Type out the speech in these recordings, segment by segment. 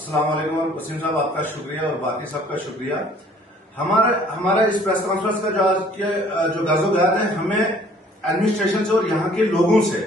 अस्सलाम वालेकुम और वसीम साहब, आपका शुक्रिया और बाकी सबका शुक्रिया। हमारा इस प्रेस कॉन्फ्रेंस का जो आज के जो गर्ज़ो-गयात है, हमें एडमिनिस्ट्रेशन से और यहाँ के लोगों से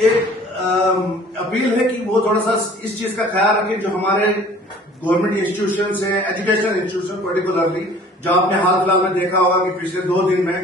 एक अपील है कि वो थोड़ा सा इस चीज का ख्याल रखें जो हमारे गवर्नमेंट इंस्टीट्यूशन है, एजुकेशनल इंस्टीट्यूशन पर्टिकुलरली, जो आपने हाल फिलहाल में देखा होगा कि पिछले 2 दिन में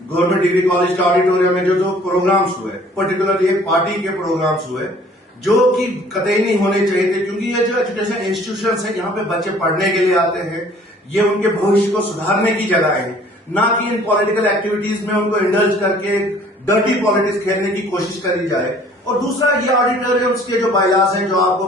गवर्नमेंट डिग्री कॉलेज के ऑडिटोरियम में जो प्रोग्राम्स हुए, पर्टिकुलरली एक पार्टी के प्रोग्राम्स हुए जो कि कतई नहीं होने चाहिए थे, क्योंकि ये जो एजुकेशन इंस्टीट्यूशन है यहाँ पे बच्चे पढ़ने के लिए आते हैं, ये उनके भविष्य को सुधारने की जगह है, ना कि इन पॉलिटिकल एक्टिविटीज में उनको इंडल्ज करके डर्टी पॉलिटिक्स खेलने की कोशिश करी जाए। और दूसरा, ये ऑडिटोरियम्स के जो बायलास हैं, जो आपको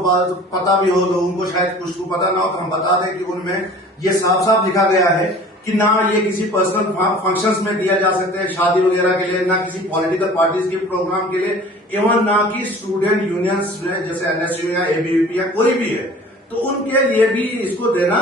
पता भी हो, लोगों को शायद कुछ को पता ना हो, तो हम बता दें कि उनमें ये साफ साफ लिखा गया है कि ना ये किसी पर्सनल फंक्शंस में दिया जा सकते हैं, शादी वगैरह के लिए, ना किसी पॉलिटिकल पार्टीज के प्रोग्राम के लिए, एवं ना कि स्टूडेंट यूनियंस में जैसे एनएसयू या एबीवीपी या कोई भी है, तो उनके लिए भी इसको देना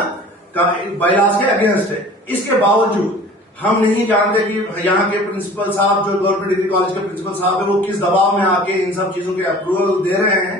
बायलास के अगेंस्ट है। इसके बावजूद हम नहीं जानते कि यहाँ के प्रिंसिपल साहब, जो गवर्नमेंट डिग्री कॉलेज के प्रिंसिपल साहब है, वो किस दबाव में आके इन सब चीजों के अप्रूवल दे रहे हैं।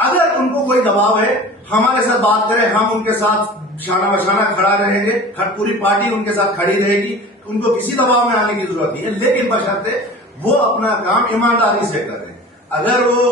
अगर उनको कोई दबाव है, हमारे साथ बात करें, हम उनके साथ शाना बशाना खड़ा रहेंगे, पूरी पार्टी उनके साथ खड़ी रहेगी, उनको किसी दबाव में आने की जरूरत नहीं है, लेकिन बशर्ते वो अपना काम ईमानदारी से करें। अगर वो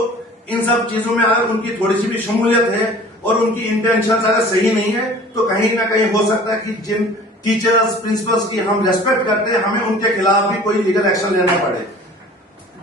इन सब चीजों में अगर उनकी थोड़ी सी भी शमूलियत है और उनकी इंटेंशन अगर सही नहीं है, तो कहीं ना कहीं हो सकता है कि जिन टीचर्स, प्रिंसिपल्स की हम रेस्पेक्ट करते हैं, हमें उनके खिलाफ भी कोई लीगल एक्शन लेना पड़े।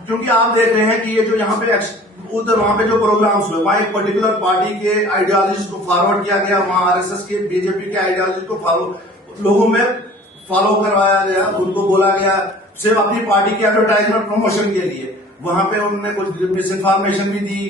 क्योंकि आप देख रहे हैं कि ये जो यहाँ पे उधर वहां पे जो प्रोग्राम्स हुए, वहां एक पर्टिकुलर पार्टी के आइडियोलॉजी को फॉरवर्ड किया गया, वहां आरएसएस के, बीजेपी के आइडियोलॉजी को लोगों में फॉलो करवाया गया, उनको बोला गया सिर्फ अपनी पार्टी के एडवर्टाइजमेंट प्रमोशन के लिए। वहां पे उन्होंने कुछ मिस इन्फॉर्मेशन भी दी,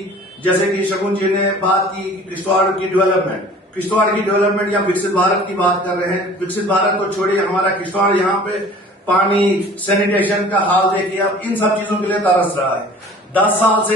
जैसे कि शगुन जी ने बात की किश्तवाड़ की डेवलपमेंट या विकसित भारत की बात कर रहे हैं। विकसित भारत को छोड़िए, हमारा किश्तवाड़ यहाँ पे पानी, सैनिटेशन का हाल देखिए, अब इन सब चीजों के लिए तरस रहा है। 10 साल से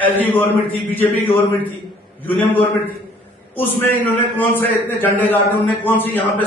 एलजी गवर्नमेंट थी, बीजेपी गवर्नमेंट थी, यूनियन गवर्नमेंट थी, उसमें इन्होंने कौन से इतने झंडे गाड़े, उन्होंने कौन सी यहाँ पे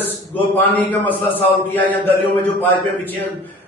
पानी का मसला सॉल्व किया, या गलियों में जो पाइपें बिछी,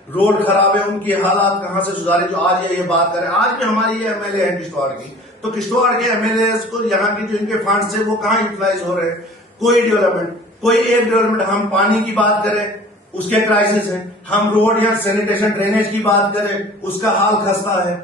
रोड खराब है, उनकी हालात कहां से सुधारे, जो आज ये बात करें। आज भी हमारी ये एमएलए है किश्तवाड़ की, तो किश्तवाड़ के एमएलए को यहाँ की जो इनके फंड है वो कहाँ यूटिलाइज हो रहे हैं? कोई डेवलपमेंट, कोई एक डेवलपमेंट। हम पानी की बात करें, उसके क्राइसिस है, हम रोड या सैनिटेशन ड्रेनेज की बात करें, उसका हाल खस्ता है,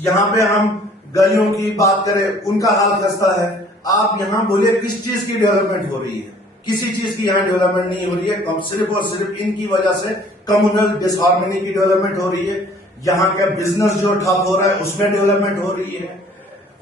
यहाँ पे हम गलियों की बात करें, उनका हाल खस्ता है। आप यहाँ बोलिए किस चीज की डेवलपमेंट हो रही है? किसी चीज की यहाँ डेवलपमेंट नहीं हो रही है, सिर्फ और सिर्फ इनकी वजह से कम्युनल डिसहार्मनी की डेवलपमेंट हो रही है। यहाँ का बिजनेस जो ठप हो रहा है उसमें डेवलपमेंट हो रही है,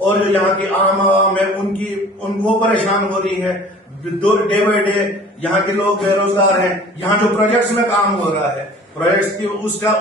और जो यहाँ की आम आवाम है उनको परेशान हो रही है। डे बाय डे यहाँ के लोग बेरोजगार हैं। यहाँ जो प्रोजेक्ट्स में काम हो रहा है, प्रोजेक्ट्स की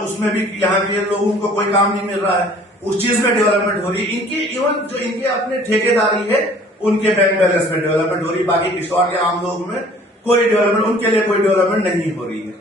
उसमें भी यहाँ के लोगों को कोई काम नहीं मिल रहा है, उस चीज में डेवलपमेंट हो रही है। इनकी इवन जो इनके अपने ठेकेदारी है, उनके बैंक बैलेंस में डेवलपमेंट हो रही है। बाकी किश्तवाड़ के आम लोगों में कोई डेवलपमेंट, उनके लिए कोई डेवलपमेंट नहीं हो रही है।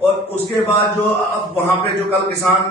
और उसके बाद जो अब वहां पे जो कल किसान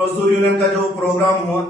मजदूर यूनियन का जो प्रोग्राम हुआ,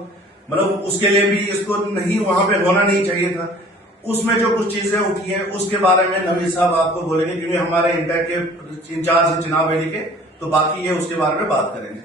मतलब उसके लिए भी इसको नहीं, वहां पे होना नहीं चाहिए था। उसमें जो कुछ चीजें उठी हैं उसके बारे में नवीद साहब आपको बोलेंगे, क्योंकि हमारे इंटैक के इंचार्ज हैं चुनाव वैली के, तो बाकी ये उसके बारे में बात करेंगे।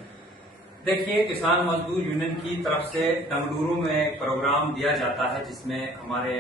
देखिए, किसान मजदूर यूनियन की तरफ से डंगडूरू में एक प्रोग्राम दिया जाता है जिसमें हमारे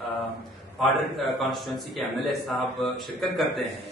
बॉर्डर कॉन्स्टिट्यूंसी के एमएलए साहब शिरकत करते हैं।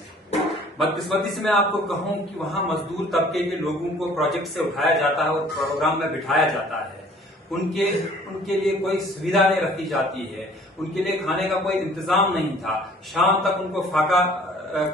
बदकिस्मती से मैं आपको कहूं कि वहां मजदूर तबके के लोगों को प्रोजेक्ट से उठाया जाता है और प्रोग्राम में बिठाया जाता है। उनके लिए कोई सुविधा नहीं रखी जाती है, उनके लिए खाने का कोई इंतजाम नहीं था, शाम तक उनको फाका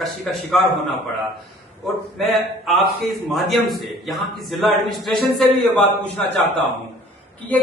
कशी का शिकार होना पड़ा। और मैं आपके इस माध्यम से यहाँ की जिला एडमिनिस्ट्रेशन से भी ये बात पूछना चाहता हूँ कि ये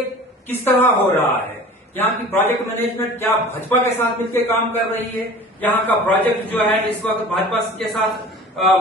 किस तरह हो रहा है? यहाँ की प्रोजेक्ट मैनेजमेंट क्या भाजपा के साथ मिलकर काम कर रही है? यहाँ का प्रोजेक्ट जो है इस वक्त भाजपा के साथ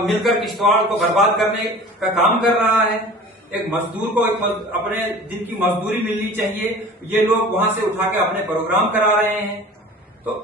मिलकर किश्तवाड़ को बर्बाद करने का काम कर रहा है। एक मजदूर को अपने दिन की मजदूरी मिलनी चाहिए, ये लोग वहां से उठा के अपने प्रोग्राम करा रहे हैं। तो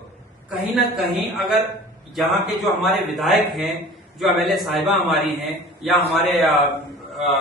कहीं ना कहीं अगर यहाँ के जो हमारे विधायक हैं, जो एमएलए साहिबा हमारी हैं, या हमारे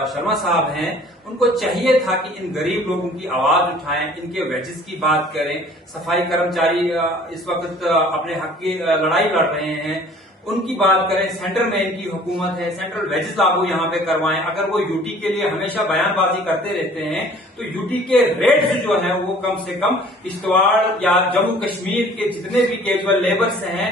शर्मा साहब हैं, उनको चाहिए था कि इन गरीब लोगों की आवाज उठाएं, इनके वेजेस की बात करें। सफाई कर्मचारी इस वक्त अपने हक की लड़ाई लड़ रहे हैं, उनकी बात करें, सेंटर में इनकी हुकूमत है, सेंट्रल वेजेस लागू यहाँ पे करवाएं। अगर वो यूटी के लिए हमेशा बयानबाजी करते रहते हैं तो यूटी के रेट्स जो है वो कम से कम किश्तवाड़ या जम्मू कश्मीर के जितने भी कैजुअल लेबर्स हैं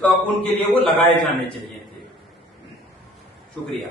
तो उनके लिए वो लगाए जाने चाहिए थे। शुक्रिया।